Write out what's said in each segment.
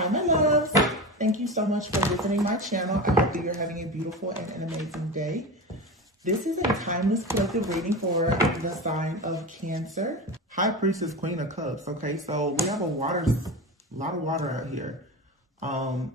Hi, my loves. Thank you so much for visiting my channel. I hope that you're having a beautiful and an amazing day. This is a timeless collective reading for the sign of Cancer. High Priestess, Queen of Cups. Okay, so we have a lot of water out here.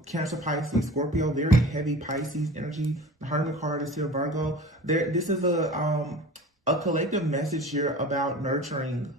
Cancer, Pisces, Scorpio, very heavy Pisces energy. The Hermit card is here, Virgo. This is a collective message here about nurturing.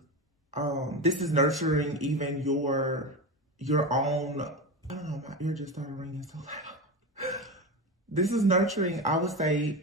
This is nurturing even your own. I don't know, my ear just started ringing so loud. This is nurturing, I would say,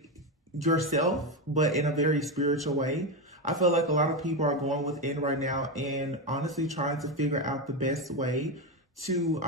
yourself, but in a very spiritual way. I feel like a lot of people are going within right now and honestly trying to figure out the best way to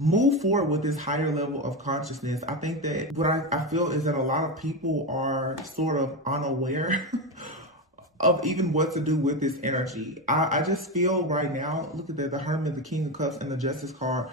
move forward with this higher level of consciousness. I think that what I feel is that a lot of people are sort of unaware of even what to do with this energy. I just feel right now, look at that, the Hermit, the King of Cups, and the Justice card.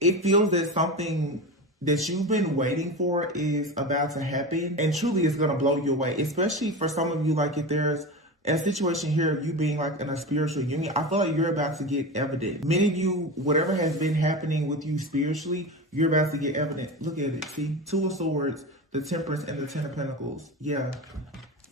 It feels that something that you've been waiting for is about to happen, and truly is going to blow you away, especially for some of you. Like if there's a situation here of you being like in a spiritual union, I feel like you're about to get evident. Many of you, whatever has been happening with you spiritually, you're about to get evident. Look at it. See, Two of Swords, the Temperance, and the Ten of Pentacles. Yeah.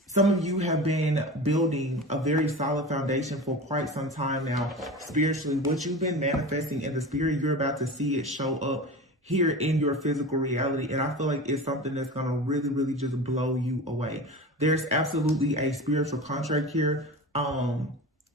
Some of you have been building a very solid foundation for quite some time now. Spiritually, what you've been manifesting in the spirit, you're about to see it show up here in your physical reality. And I feel like it's something that's going to really, really just blow you away. There's absolutely a spiritual contract here.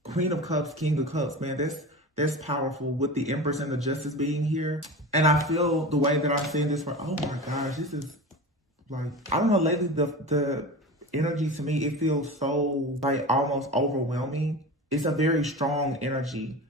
Queen of Cups, King of Cups, man, that's powerful with the Empress and the Justice being here. And I feel the way that I'm saying this for, oh my gosh, this is like, I don't know, lately the energy to me, it feels so like almost overwhelming. It's a very strong energy.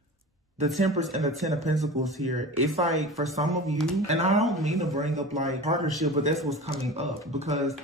The Temperance and the Ten of Pentacles here, it's like for some of you, and I don't mean to bring up like partnership, but that's what's coming up, because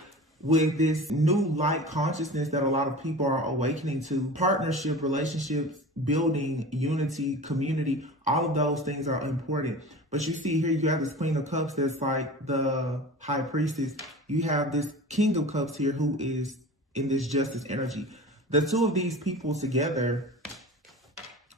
with this new light consciousness that a lot of people are awakening to, partnership, relationships, building, unity, community, all of those things are important. But you see here, you have this Queen of Cups that's like the High Priestess. You have this King of Cups here who is in this Justice energy. The two of these people together,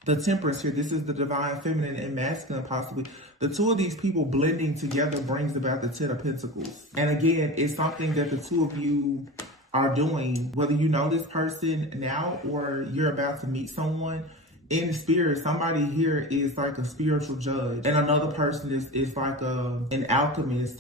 the Temperance here, this is the divine feminine and masculine possibly. The two of these people blending together brings about the Ten of Pentacles. And again, it's something that the two of you are doing, whether you know this person now or you're about to meet someone. In spirit, somebody here is like a spiritual judge, and another person is like an alchemist.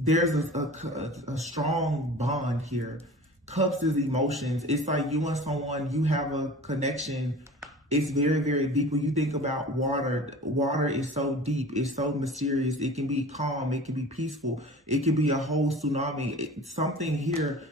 There's a strong bond here. Cups is emotions. It's like you and someone, you have a connection. It's very, very deep. When you think about water, water is so deep. It's so mysterious. It can be calm. It can be peaceful. It can be a whole tsunami. It's something here,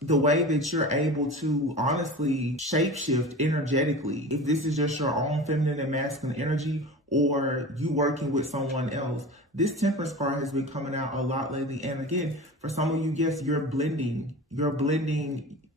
the way that you're able to honestly shapeshift energetically. If this is just your own feminine and masculine energy, or you working with someone else. This Temperance card has been coming out a lot lately. And again, for some of you, yes, you're blending,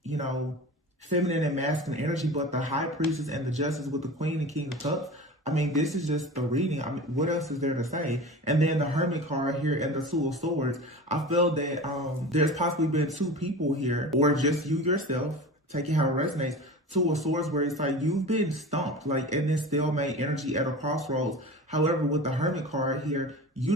you know, feminine and masculine energy, but the High Priestess and the Justice with the Queen and King of Cups, I mean, this is just the reading. I mean, what else is there to say? And then the Hermit card here and the Two of Swords. I feel that there's possibly been two people here, or just you yourself, take it how it resonates. Two of Swords, where it's like you've been stumped, like in this stalemate energy at a crossroads. However, with the Hermit card here, you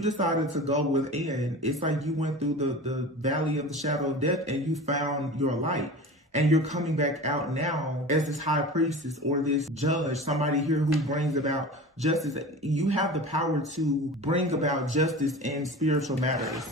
decided to go within. It's like you went through the valley of the shadow of death and you found your light. And you're coming back out now as this High Priestess or this judge, somebody here who brings about justice. You have the power to bring about justice in spiritual matters.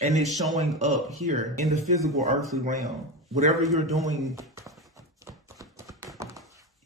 And it's showing up here in the physical earthly realm. Whatever you're doing,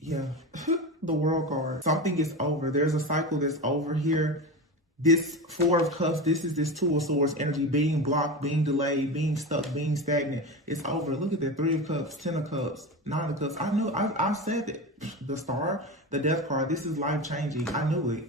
yeah, the World card. Something is over. There's a cycle that's over here. This Four of Cups, this is this Two of Swords energy, being blocked, being delayed, being stuck, being stagnant. It's over. Look at that, Three of Cups, Ten of Cups, Nine of Cups. I knew, I said that. The Star, the Death card, this is life-changing. I knew it.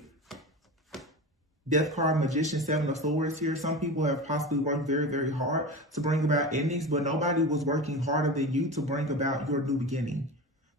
Death card, Magician, Seven of Swords here. Some people have possibly worked very, very hard to bring about endings, but nobody was working harder than you to bring about your new beginning.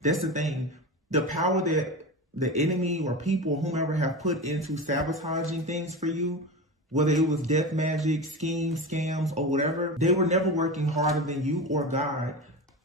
That's the thing. The power that the enemy or people, whomever, have put into sabotaging things for you, whether it was death magic, schemes, scams, or whatever, they were never working harder than you or God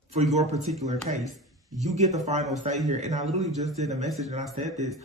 for your particular case. You get the final say here. And I literally just did a message and I said this.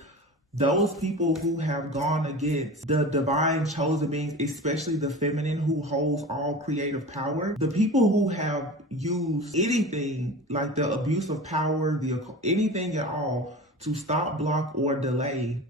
Those people who have gone against the divine chosen beings, especially the feminine who holds all creative power, the people who have used anything like the abuse of power, anything at all to stop, block, or delay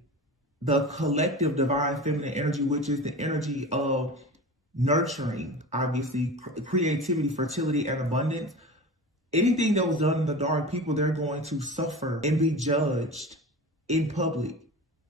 the collective divine feminine energy, which is the energy of nurturing, obviously, creativity, fertility, and abundance. Anything that was done in the dark, people, they're going to suffer and be judged in public.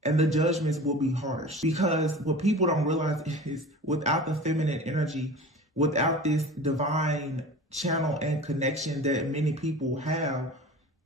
And the judgments will be harsh, because what people don't realize is without the feminine energy, without this divine channel and connection that many people have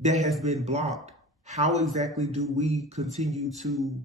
that has been blocked, how exactly do we continue to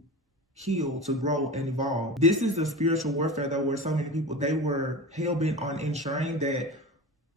heal, to grow, and evolve? This is the spiritual warfare that where so many people, they were hell-bent on ensuring that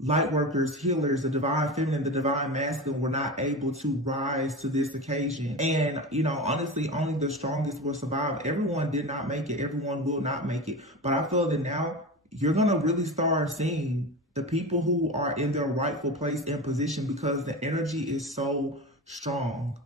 light workers, healers, the divine feminine, the divine masculine were not able to rise to this occasion. And, honestly, only the strongest will survive. Everyone did not make it. Everyone will not make it. But I feel that now you're going to really start seeing the people who are in their rightful place and position, because the energy is so strong.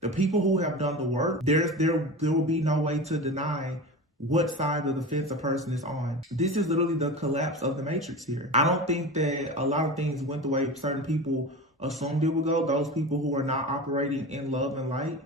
The people who have done the work, there will be no way to deny what side of the fence a person is on. This is literally the collapse of the matrix here. I don't think that a lot of things went the way certain people assumed it would go, those people who are not operating in love and light,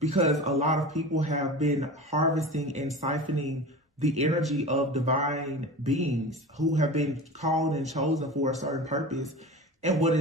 because a lot of people have been harvesting and siphoning the energy of divine beings who have been called and chosen for a certain purpose. And what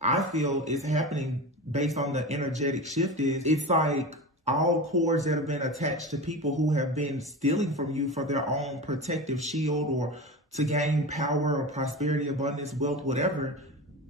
I feel is happening based on the energetic shift is, it's like all cords that have been attached to people who have been stealing from you for their own protective shield or to gain power or prosperity, abundance, wealth, whatever,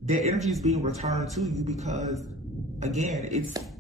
that energy is being returned to you, because again,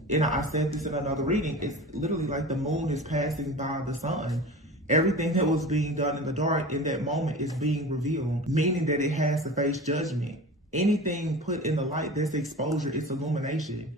and I said this in another reading, it's literally like the moon is passing by the sun. Everything that was being done in the dark in that moment is being revealed, meaning that it has to face judgment. Anything put in the light, that's exposure, it's illumination.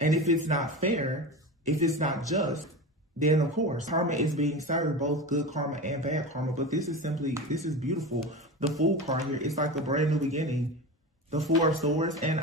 And if it's not fair, if it's not just, then of course, karma is being served, both good karma and bad karma. But this is beautiful. The Fool card here, it's like a brand new beginning. The Four of Swords, and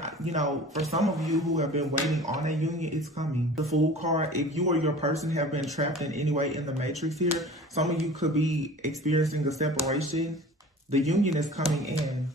for some of you who have been waiting on a union, it's coming. The Fool card, if you or your person have been trapped in any way in the matrix here, some of you could be experiencing a separation. The union is coming in.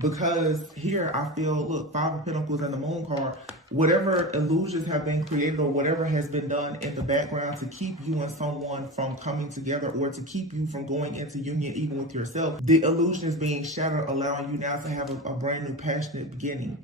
Because here I feel, look, Five of Pentacles and the Moon card, whatever illusions have been created or whatever has been done in the background to keep you and someone from coming together, or to keep you from going into union even with yourself, the illusion is being shattered, allowing you now to have a brand new passionate beginning.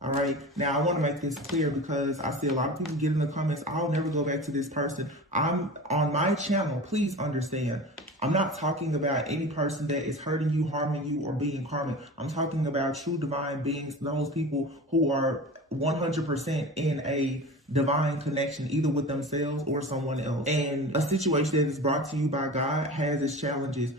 All right. Now, I want to make this clear, because I see a lot of people get in the comments, I'll never go back to this person. I'm on my channel. Please understand, I'm not talking about any person that is hurting you, harming you, or being karmic. I'm talking about true divine beings, those people who are 100% in a divine connection, either with themselves or someone else. And a situation that is brought to you by God has its challenges.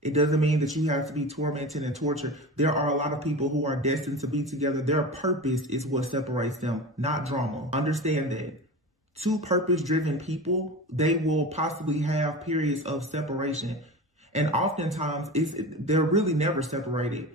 It doesn't mean that you have to be tormented and tortured. There are a lot of people who are destined to be together. Their purpose is what separates them, not drama. Understand that. Two purpose-driven people, they will possibly have periods of separation. And oftentimes, they're really never separated.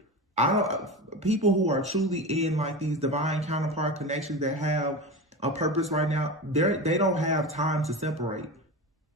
People who are truly in like these divine counterpart connections that have a purpose right now, they don't have time to separate.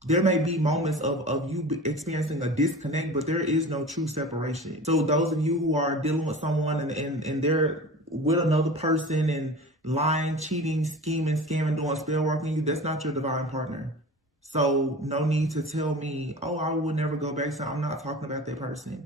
There may be moments of you experiencing a disconnect, but there is no true separation. So those of you who are dealing with someone and they're with another person and lying, cheating, scheming, scamming, doing spell work on you, that's not your divine partner. So no need to tell me, oh, I will never go back. So I'm not talking about that person.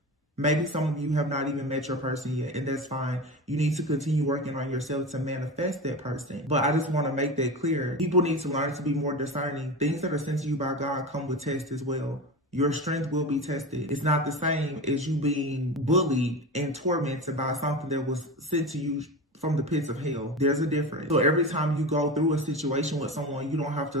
Maybe some of you have not even met your person yet, and that's fine. You need to continue working on yourself to manifest that person. But I just want to make that clear. People need to learn to be more discerning. Things that are sent to you by God come with tests as well. Your strength will be tested. It's not the same as you being bullied and tormented by something that was sent to you from the pits of hell. There's a difference. So every time you go through a situation with someone, you don't have to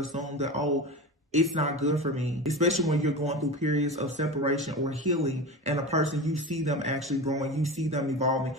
assume that, oh, it's not good for me, especially when you're going through periods of separation or healing, and a person, you see them actually growing, you see them evolving.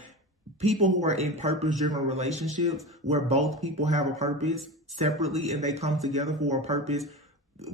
People who are in purpose-driven relationships where both people have a purpose separately and they come together for a purpose,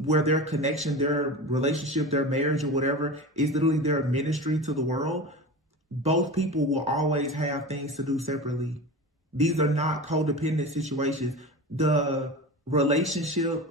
where their connection, their relationship, their marriage or whatever is literally their ministry to the world, both people will always have things to do separately. These are not codependent situations. The relationship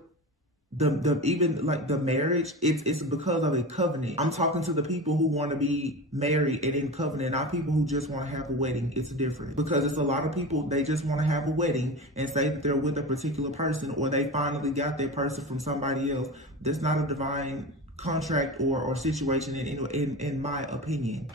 even like the marriage, it's because of a covenant. I'm talking to the people who want to be married and in covenant, not people who just want to have a wedding. It's different, because it's a lot of people, they just want to have a wedding and say that they're with a particular person, or they finally got that person from somebody else. That's not a divine contract or situation in my opinion.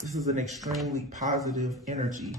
This is an extremely positive energy.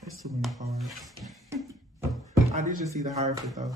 There's too many cards. I did just see the Hierophant though.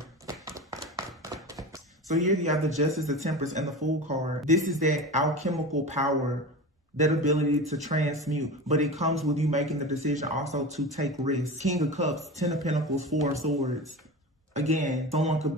So here you have the Justice, the Temperance, and the Fool card. This is that alchemical power, that ability to transmute, but it comes with you making the decision also to take risks. King of Cups, 10 of Pentacles, 4 of Swords. Again,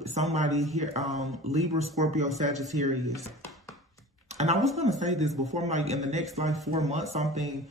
somebody here, Libra, Scorpio, Sagittarius. And I was gonna say this before, I'm like, in the next like 4 months, something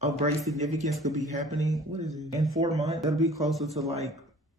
of great significance could be happening. What is it? In 4 months, that'll be closer to like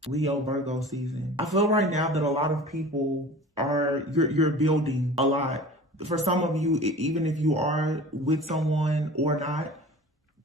Leo, Virgo season. I feel right now that a lot of people you're building a lot. For some of you, even if you are with someone or not,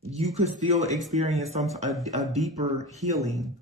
you could still experience a deeper healing.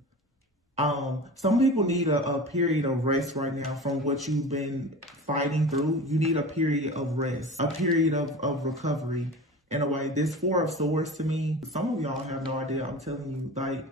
Some people need a period of rest right now from what you've been fighting through. You need a period of rest, a period of recovery. In a way, this 4 of Swords to me, some of y'all have no idea. I'm telling you, like,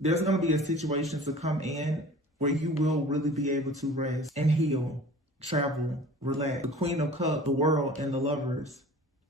there's going to be a situation to come in where you will really be able to rest and heal, travel, relax. The Queen of Cups, the World, and the Lovers.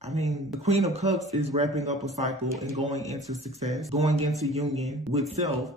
I mean, the Queen of Cups is wrapping up a cycle and going into success, going into union with self,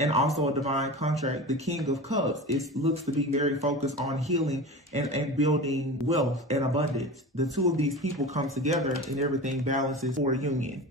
and also a divine contract. The King of Cups looks to be very focused on healing and building wealth and abundance. The two of these people come together and everything balances for a union.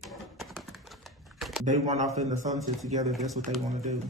They run off in the sunset together. That's what they want to do.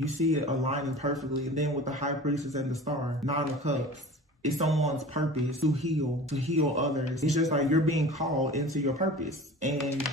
You see it aligning perfectly. And then with the High Priestess and the Star, 9 of Cups, it's someone's purpose to heal others. It's just like you're being called into your purpose. And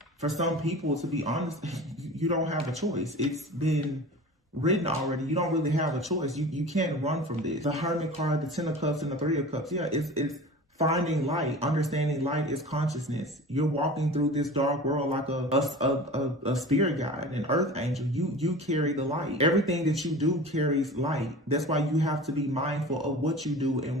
for some people, to be honest, you don't have a choice. It's been written already. You don't really have a choice. You can't run from this. The Hermit card, the 10 of Cups, and the 3 of Cups. Yeah, it's finding light. Understanding light is consciousness. You're walking through this dark world like a spirit guide, an earth angel. You carry the light. Everything that you do carries light. That's why you have to be mindful of what you do and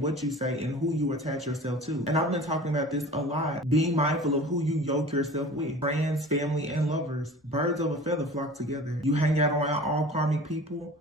what you say and who you attach yourself to. And I've been talking about this a lot. Being mindful of who you yoke yourself with. Friends, family, and lovers. Birds of a feather flock together. You hang out around all karmic people.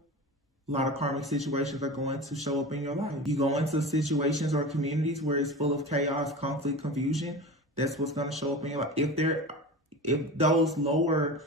A lot of karmic situations are going to show up in your life. You go into situations or communities where it's full of chaos, conflict, confusion. That's what's going to show up in your life. If those lower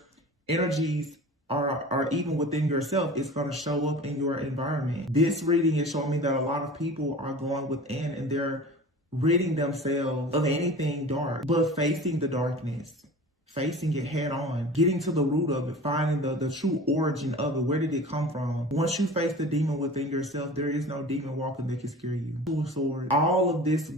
energies are even within yourself, it's going to show up in your environment. This reading is showing me that a lot of people are going within and they're ridding themselves of anything dark, but facing the darkness. Facing it head on, getting to the root of it, finding the true origin of it. Where did it come from? Once you face the demon within yourself, there is no demon walking that can scare you. 2 of Swords. All of this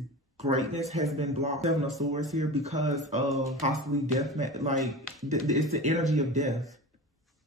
greatness has been blocked. 7 of Swords here because of possibly death. Like, it's the energy of death.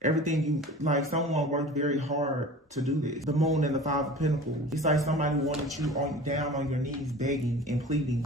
Everything someone worked very hard to do this. The Moon and the 5 of Pentacles. It's like somebody wanted you down on your knees, begging and pleading.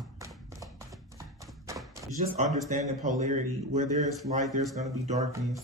It's just understanding polarity. Where there's light, there's going to be darkness.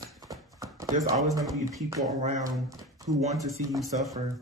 There's always going to be people around who want to see you suffer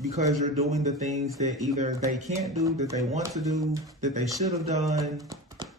because you're doing the things that either they can't do, that they want to do, that they should have done,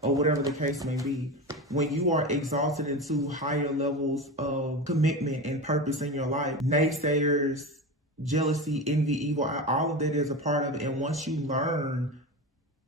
or whatever the case may be. When you are exalted into higher levels of commitment and purpose in your life, naysayers, jealousy, envy, evil, all of that is a part of it. And once you learn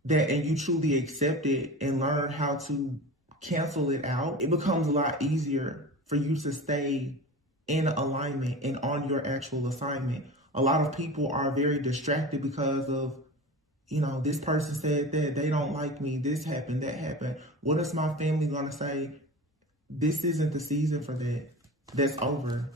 that and you truly accept it and learn how to cancel it out, it becomes a lot easier for you to stay in alignment and on your actual assignment. A lot of people are very distracted because of, this person said that, they don't like me, this happened, that happened. What is my family going to say? This isn't the season for that. That's over.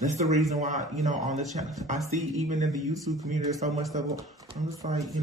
That's the reason why, on the channel, I see even in the YouTube community, there's so much stuff. I'm just like,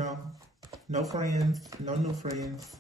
no friends, no new friends.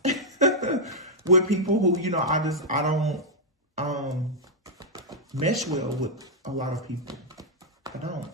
With people who, I don't mesh well with a lot of people. I don't.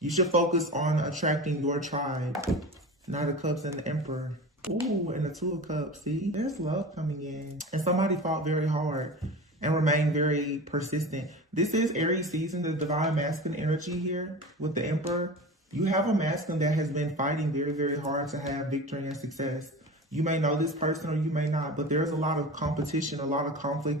You should focus on attracting your tribe. 9 of Cups and the Emperor. Ooh, and the 2 of Cups. See, there's love coming in. And somebody fought very hard. and remain very persistent. This is Aries season, the divine masculine energy here with the Emperor. You have a masculine that has been fighting very, very hard to have victory and success. You may know this person or you may not, but there's a lot of competition, a lot of conflict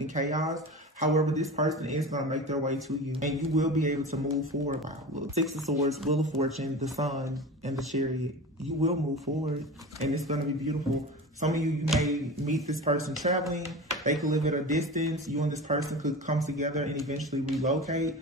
and chaos. However, this person is going to make their way to you and you will be able to move forward. Wow, look, Six of Swords, Wheel of Fortune, the Sun, and the Chariot. You will move forward and it's going to be beautiful. Some of you may meet this person traveling. They could live at a distance. You and this person could come together and eventually relocate.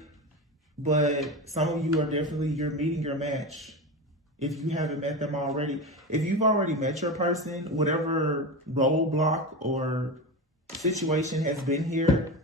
But some of you are definitely, you're meeting your match. If you haven't met them already. If you've already met your person, whatever roadblock or situation has been here,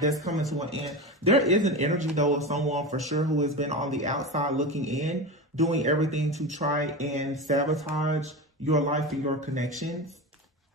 that's coming to an end. There is an energy though of someone for sure who has been on the outside looking in, doing everything to try and sabotage your life and your connections.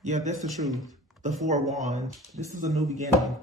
Yeah, that's the truth. The Four of Wands. This is a new beginning.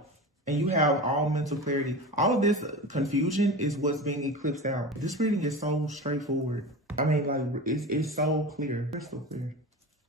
And you have all mental clarity. All of this confusion is what's being eclipsed out. This reading is so straightforward. I mean, like, it's so clear. Crystal clear.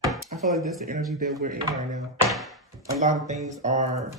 I feel like that's the energy that we're in right now. A lot of things are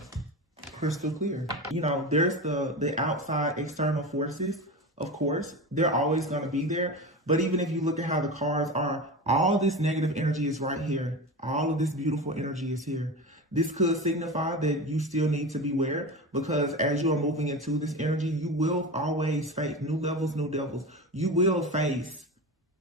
crystal clear. You know, there's the outside external forces, of course. They're always going to be there. But even if you look at how the cards are, all this negative energy is right here. All of this beautiful energy is here. This could signify that you still need to beware because as you are moving into this energy, you will always face new levels, new devils. You will face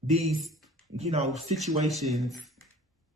these, you know, situations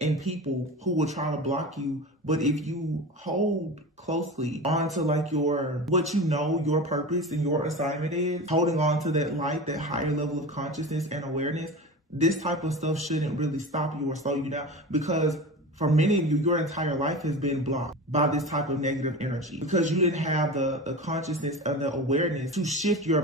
and people who will try to block you. But if you hold closely onto like what you know your purpose and your assignment is, holding on to that light, that higher level of consciousness and awareness, this type of stuff shouldn't really stop you or slow you down because for many of you, your entire life has been blocked by this type of negative energy because you didn't have the consciousness and the awareness to shift your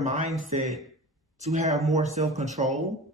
mindset to have more self-control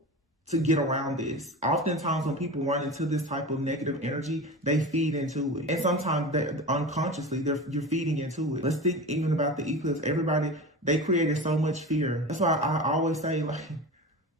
to get around this. Oftentimes when people run into this type of negative energy, they feed into it. And sometimes unconsciously, you're feeding into it. Let's think even about the eclipse. Everybody, they created so much fear. That's why I always say, like,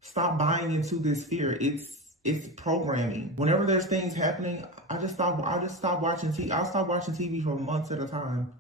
stop buying into this fear. It's programming. Whenever there's things happening, I just stop watching TV. I'll stop watching TV for months at a time.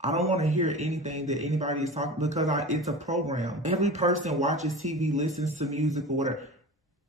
I don't want to hear anything that anybody is talking because it's a program. Every person watches TV, listens to music or whatever.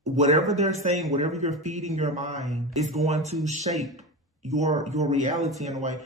Whatever they're saying, whatever you're feeding your mind is going to shape your reality in a way.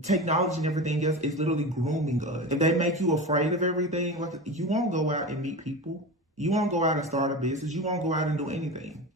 Technology and everything else is literally grooming us. If they make you afraid of everything, like you won't go out and meet people. You won't go out and start a business. You won't go out and do anything.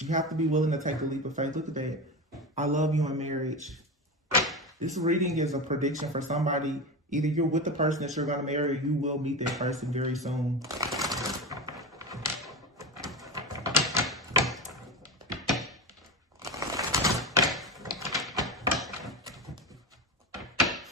You have to be willing to take a leap of faith. Look at that. I love you in marriage. This reading is a prediction for somebody. Either you're with the person that you're going to marry or you will meet that person very soon.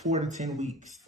Four to 10 weeks.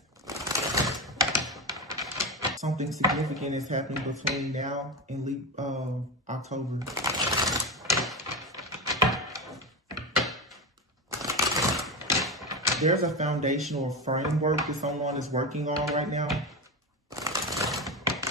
Something significant is happening between now and October. There's a foundational framework that someone is working on right now.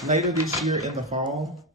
Later this year in the fall,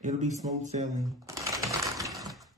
it'll be smooth sailing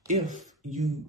if you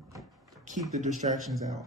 keep the distractions out.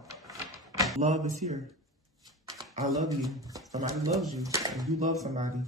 Love is here. I love you. Somebody loves you. And you love somebody.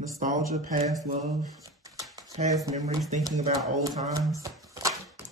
Nostalgia, past love, past memories, thinking about old times.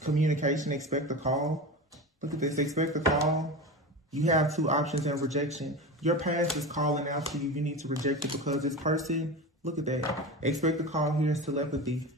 Communication, expect a call. Look at this, expect a call. You have two options in rejection. Your past is calling out to you. You need to reject it because this person, look at that. Expect a call here is telepathy.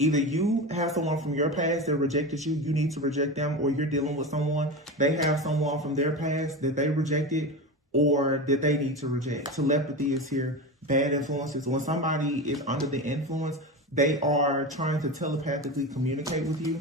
Either you have someone from your past that rejected you, you need to reject them, or you're dealing with someone, they have someone from their past that they rejected or that they need to reject. Telepathy is here. Bad influences. When somebody is under the influence, they are trying to telepathically communicate with you.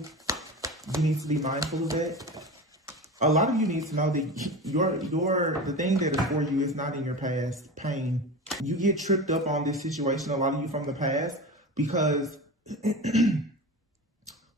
You need to be mindful of that. A lot of you need to know that the thing that is for you is not in your past. Pain. You get tripped up on this situation, a lot of you from the past, because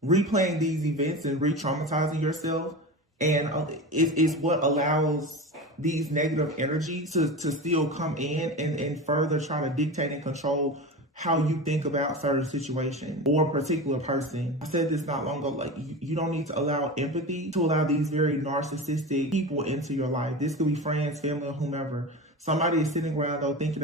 replaying these events and re-traumatizing yourself and is what allows these negative energies to still come in and further try to dictate and control how you think about a certain situation or a particular person. I said this not long ago, like you don't need to allow empathy to allow these very narcissistic people into your life. This could be friends, family, or whomever. Somebody is sitting around though thinking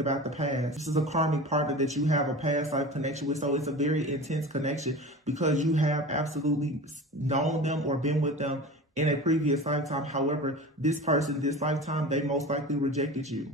about the past. This is a karmic partner that you have a past life connection with. So it's a very intense connection because you have absolutely known them or been with them in a previous lifetime. However, this person, this lifetime, they most likely rejected you.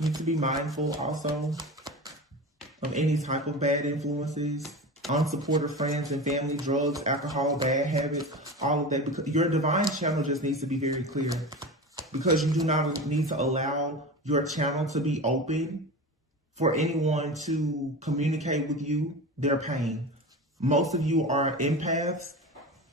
You need to be mindful also of any type of bad influences, unsupportive friends and family, drugs, alcohol, bad habits, all of that. Because your divine channel just needs to be very clear, because you do not need to allow your channel to be open for anyone to communicate with you their pain. Most of you are empaths,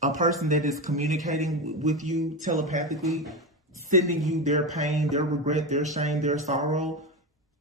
a person that is communicating with you telepathically, sending you their pain, their regret, their shame, their sorrow.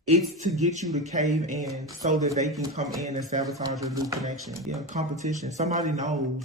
It's to get you to cave in so that they can come in and sabotage your new connection. Yeah, competition. Somebody knows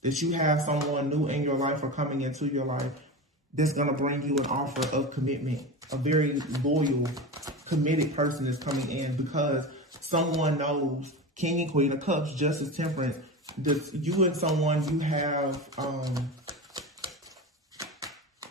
that you have someone new in your life or coming into your life that's going to bring you an offer of commitment. A very loyal, committed person is coming in because someone knows King and Queen of Cups, Justice, Temperance. You and someone,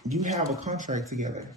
you have a contract together.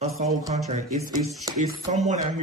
A soul contract. It's someone out here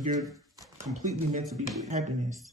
you're completely meant to be with. Happiness.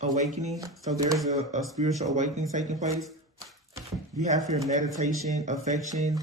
Awakening. So there's a spiritual awakening taking place. You have your meditation, affection.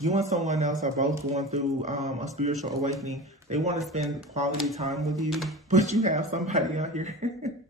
You and someone else are both going through a spiritual awakening. They want to spend quality time with you, but you have somebody out here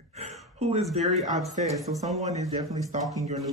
who is very obsessed. So someone is definitely stalking your new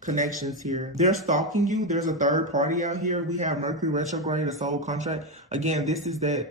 connections here. They're stalking you. There's a third party out here. We have Mercury retrograde, a soul contract. Again, this is that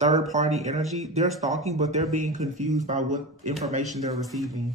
third party energy. They're stalking, but they're being confused by what information they're receiving.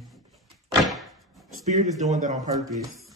Spirit is doing that on purpose.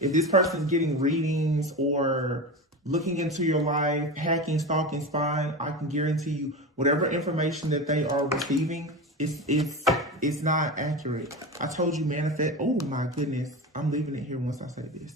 If this person's getting readings or looking into your life, hacking, stalking, spying, I can guarantee you whatever information that they are receiving, it's not accurate. I told you manifest. Oh my goodness. I'm leaving it here once I say this.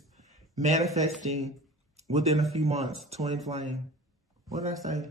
Manifesting within a few months, twin flame. What did I say?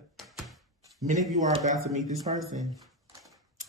Many of you are about to meet this person,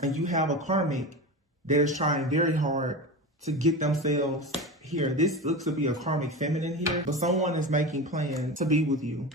and you have a karmic that is trying very hard to get themselves here. This looks to be a karmic feminine here, but someone is making plans to be with you.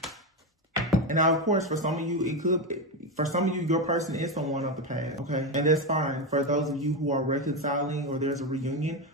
And now, of course, for some of you, for some of you, your person is someone of the past, okay? And that's fine. For those of you who are reconciling or there's a reunion,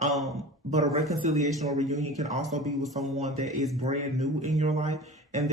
but a reconciliation or reunion can also be with someone that is brand new in your life, and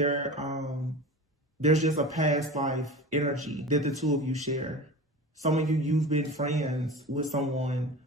there's just a past life energy that the two of you share. Some of you, you've been friends with someone,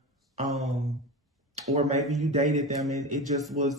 or maybe you dated them and it just was,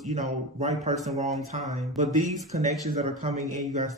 right person, wrong time. But these connections that are coming in, you guys,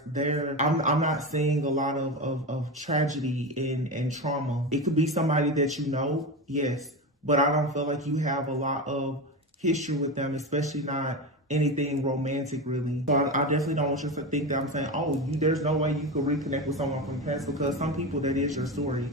I'm not seeing a lot of tragedy and trauma. It could be somebody that you know, yes, but I don't feel like you have a lot of history with them, especially not anything romantic, really. So I definitely don't want you to think that I'm saying, there's no way you could reconnect with someone from the past, because some people, that is your story.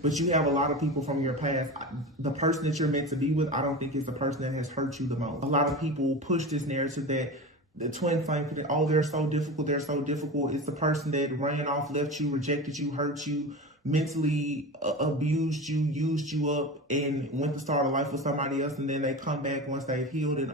But you have a lot of people from your past. The person that you're meant to be with, I don't think is the person that has hurt you the most. A lot of people push this narrative that the twin flame, they're so difficult, they're so difficult. It's the person that ran off, left you, rejected you, hurt you, mentally abused you, used you up, and went to start a life with somebody else, and then they come back once they've healed, and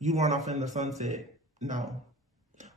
you run off in the sunset. No.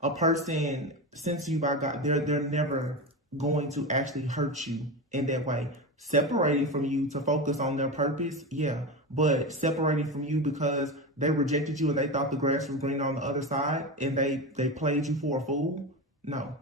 A person sent to you by God, they're never going to actually hurt you in that way. Separating from you to focus on their purpose, yeah. But separating from you because they rejected you and they thought the grass was green on the other side and they played you for a fool, no.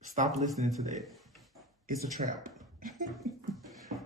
Stop listening to that. It's a trap.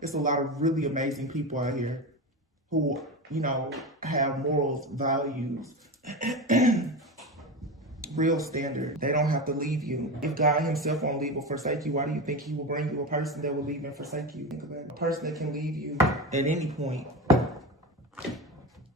It's a lot of really amazing people out here who, have morals, values, real standard. They don't have to leave you. If God himself won't leave or forsake you, why do you think he will bring you a person that will leave and forsake you? Think about it. A person that can leave you at any point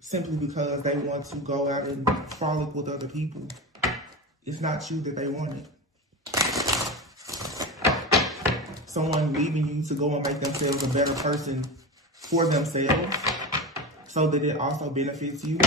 simply because they want to go out and frolic with other people. It's not you that they wanted. Someone leaving you to go and make themselves a better person for themselves so that it also benefits you.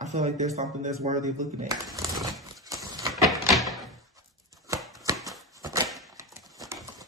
I feel like there's something that's worthy of looking at.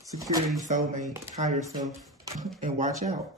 Security, soulmate, higher self, and watch out.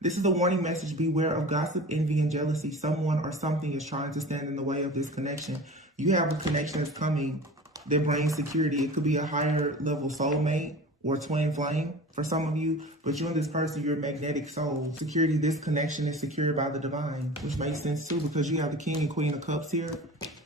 This is the warning message. Beware of gossip, envy, and jealousy. Someone or something is trying to stand in the way of this connection. You have a connection that's coming that brings security. It could be a higher level soulmate or twin flame for some of you, but you and this person, you're magnetic souls. Security, this connection is secured by the divine, which makes sense too, because you have the King and Queen of Cups here,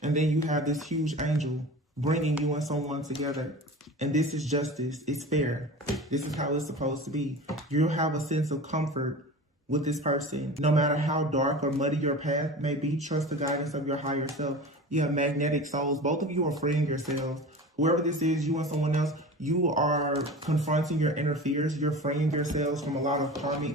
and then you have this huge angel bringing you and someone together. And this is justice. It's fair. This is how it's supposed to be. You'll have a sense of comfort with this person. No matter how dark or muddy your path may be, trust the guidance of your higher self. You have magnetic souls. Both of you are freeing yourselves. Whoever this is, you and someone else, you are confronting your inner fears. You're freeing yourselves from a lot of karmic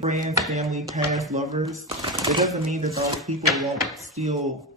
friends, family, past lovers. It doesn't mean that those people won't still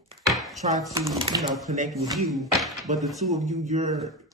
try to, connect with you. But the two of you,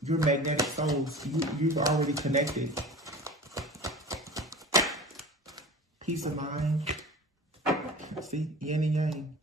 you're magnetic souls. You've already connected. Peace of mind. See, yin and yang.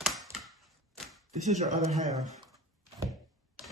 This is your other half.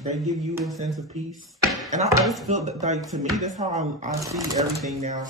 They give you a sense of peace. And I just feel that, like, to me, that's how I see everything now.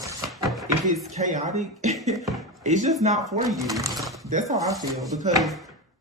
If it's chaotic, it's just not for you. That's how I feel. Because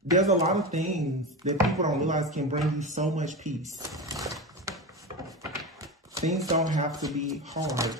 there's a lot of things that people don't realize can bring you so much peace. Things don't have to be hard.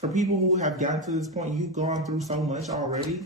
For people who have gotten to this point, you've gone through so much already.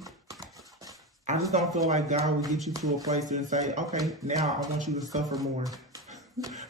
I just don't feel like God will get you to a place and say, okay, now I want you to suffer more.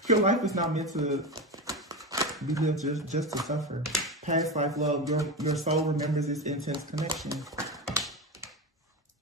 Your life is not meant to be lived just to suffer. Past life love, your soul remembers this intense connection.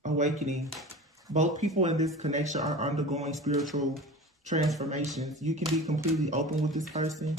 Awakening. Both people in this connection are undergoing spiritual transformations. You can be completely open with this person.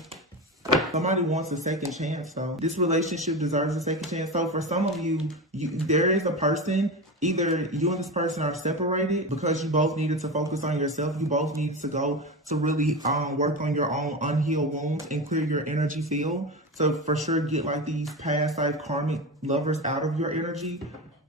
Somebody wants a second chance, so this relationship deserves a second chance. So for some of you, there is a person, either you and this person are separated because you both needed to focus on yourself. You both need to go to really work on your own unhealed wounds and clear your energy field. So for sure, get like these past life karmic lovers out of your energy.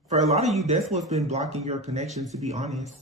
For a lot of you, that's what's been blocking your connection, to be honest.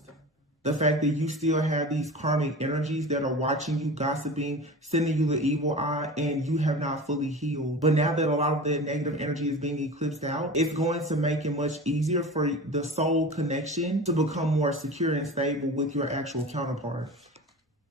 The fact that you still have these karmic energies that are watching you, gossiping, sending you the evil eye, and you have not fully healed. But now that a lot of the negative energy is being eclipsed out, it's going to make it much easier for the soul connection to become more secure and stable with your actual counterpart.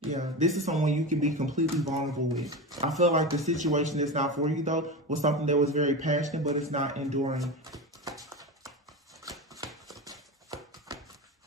Yeah, this is someone you can be completely vulnerable with. I feel like the situation that's not for you, though, was something that was very passionate, but it's not enduring.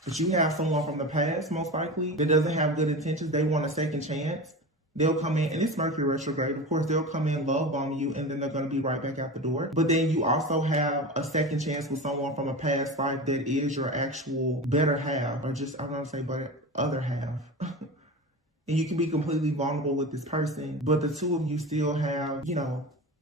But you have someone from the past, most likely, that doesn't have good intentions. They want a second chance. They'll come in, and it's Mercury retrograde. Of course, they'll come in, love bomb you, and then they're going to be right back out the door. But then you also have a second chance with someone from a past life that is your actual better half, or just, I'm going to say, but other half. And you can be completely vulnerable with this person, but the two of you still have,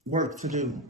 work to do.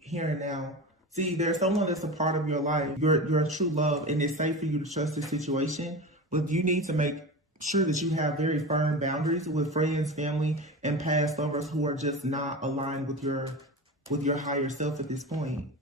Here and now. See, there's someone that's a part of your life, your true love, and it's safe for you to trust this situation, but you need to make sure that you have very firm boundaries with friends, family, and past lovers who are just not aligned with your higher self at this point.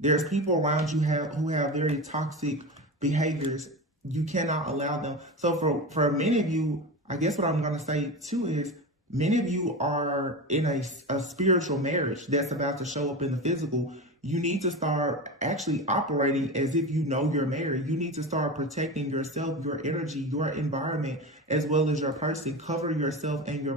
There's people around you who have very toxic behaviors. You cannot allow them. So for many of you, I guess what I'm going to say too is, many of you are in a spiritual marriage that's about to show up in the physical. You need to start actually operating as if you know you're married. You need to start protecting yourself, your energy, your environment, as well as your person. Cover yourself and your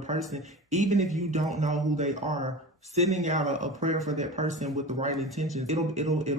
person. Even if you don't know who they are, sending out a prayer for that person with the right intentions, it'll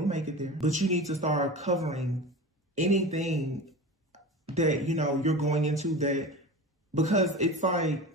make it there. But you need to start covering anything that, you're going into that, because it's like,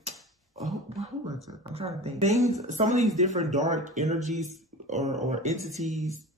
who was it? I'm trying to think. Some of these different dark energies or entities,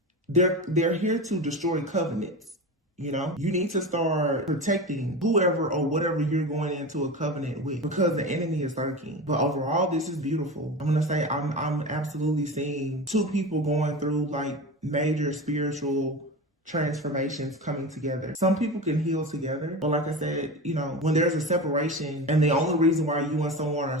they're here to destroy covenants. You need to start protecting whoever or whatever you're going into a covenant with, because the enemy is lurking. But overall, this is beautiful. I'm gonna say I'm absolutely seeing two people going through like major spiritual transformations coming together. Some people can heal together, but like I said, you know, when there's a separation and the only reason why you and someone are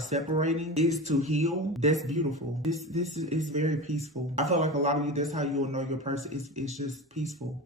separating is to heal, that's beautiful. This is very peaceful. I feel like a lot of you, that's how you will know your person is just peaceful.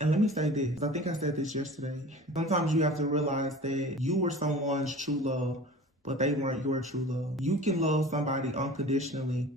And let me say this, I think I said this yesterday. Sometimes you have to realize that you were someone's true love, but they weren't your true love. You can love somebody unconditionally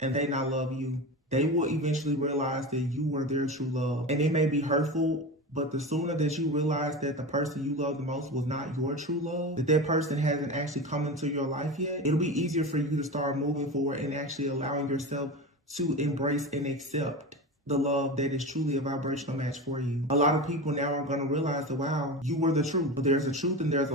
and they not love you. They will eventually realize that you were their true love. And it may be hurtful, but the sooner that you realize that the person you love the most was not your true love, that person hasn't actually come into your life yet, it'll be easier for you to start moving forward and actually allowing yourself to embrace and accept the love that is truly a vibrational match for you. A lot of people now are going to realize that, wow, you were the truth, but there's a truth and there's a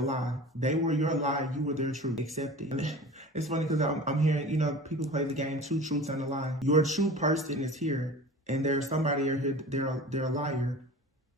lie. They were your lie, you were their truth. Accept it. It's funny because I'm hearing, you know, people play the game, two truths and a lie. Your true person is here, and there's somebody here, they're a liar.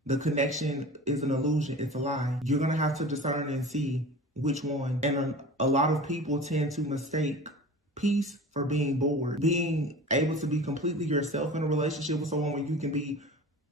The connection is an illusion, it's a lie. You're going to have to discern and see which one. And a lot of people tend to mistake peace for being bored. Being able to be completely yourself in a relationship with someone where you can be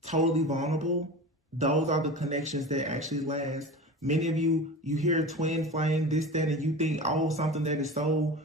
totally vulnerable, those are the connections that actually last. Many of you, you hear twin flame, this, that, and you think, oh, something that is so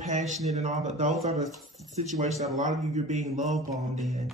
passionate and all that. Those are the situations that a lot of you, you're being love bombed in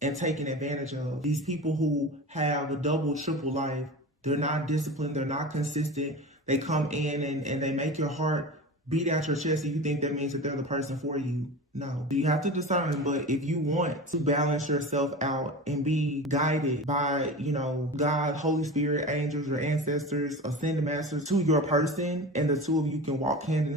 and taken advantage of. These people who have a double, triple life, they're not disciplined, they're not consistent. They come in and they make your heart beat out your chest and you think that means that they're the person for you. No. You have to discern, but if you want to balance yourself out and be guided by, you know, God, Holy Spirit, angels, your ancestors, ascended masters to your person, and the two of you can walk hand in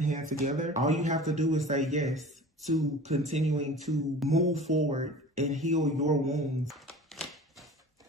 hand together, all you have to do is say yes to continuing to move forward and heal your wounds.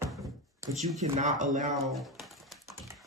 But you cannot allow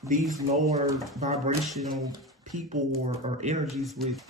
these lower vibrational people or energies with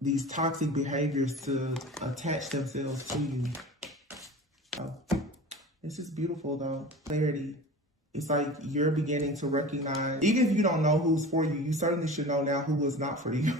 these toxic behaviors to attach themselves to you. Oh, this is beautiful though. Clarity. It's like you're beginning to recognize, even if you don't know who's for you, you certainly should know now who is not for you.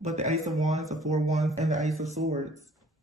But the Ace of Wands, the Four of Wands, and the Ace of Swords.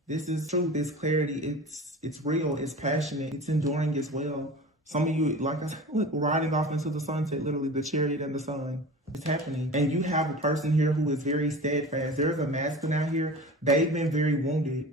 This is truth, this clarity. It's real, it's passionate, it's enduring as well. Some of you, like I said, look, riding off into the sunset, literally the chariot and the sun. It's happening. And you have a person here who is very steadfast. There's a masculine out here. They've been very wounded.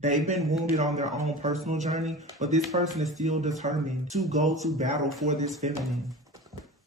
They've been wounded on their own personal journey, but this person is still determined to go to battle for this feminine.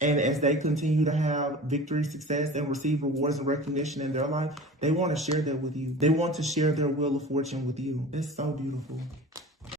And as they continue to have victory, success, and receive rewards and recognition in their life, they want to share that with you. They want to share their wheel of fortune with you. It's so beautiful.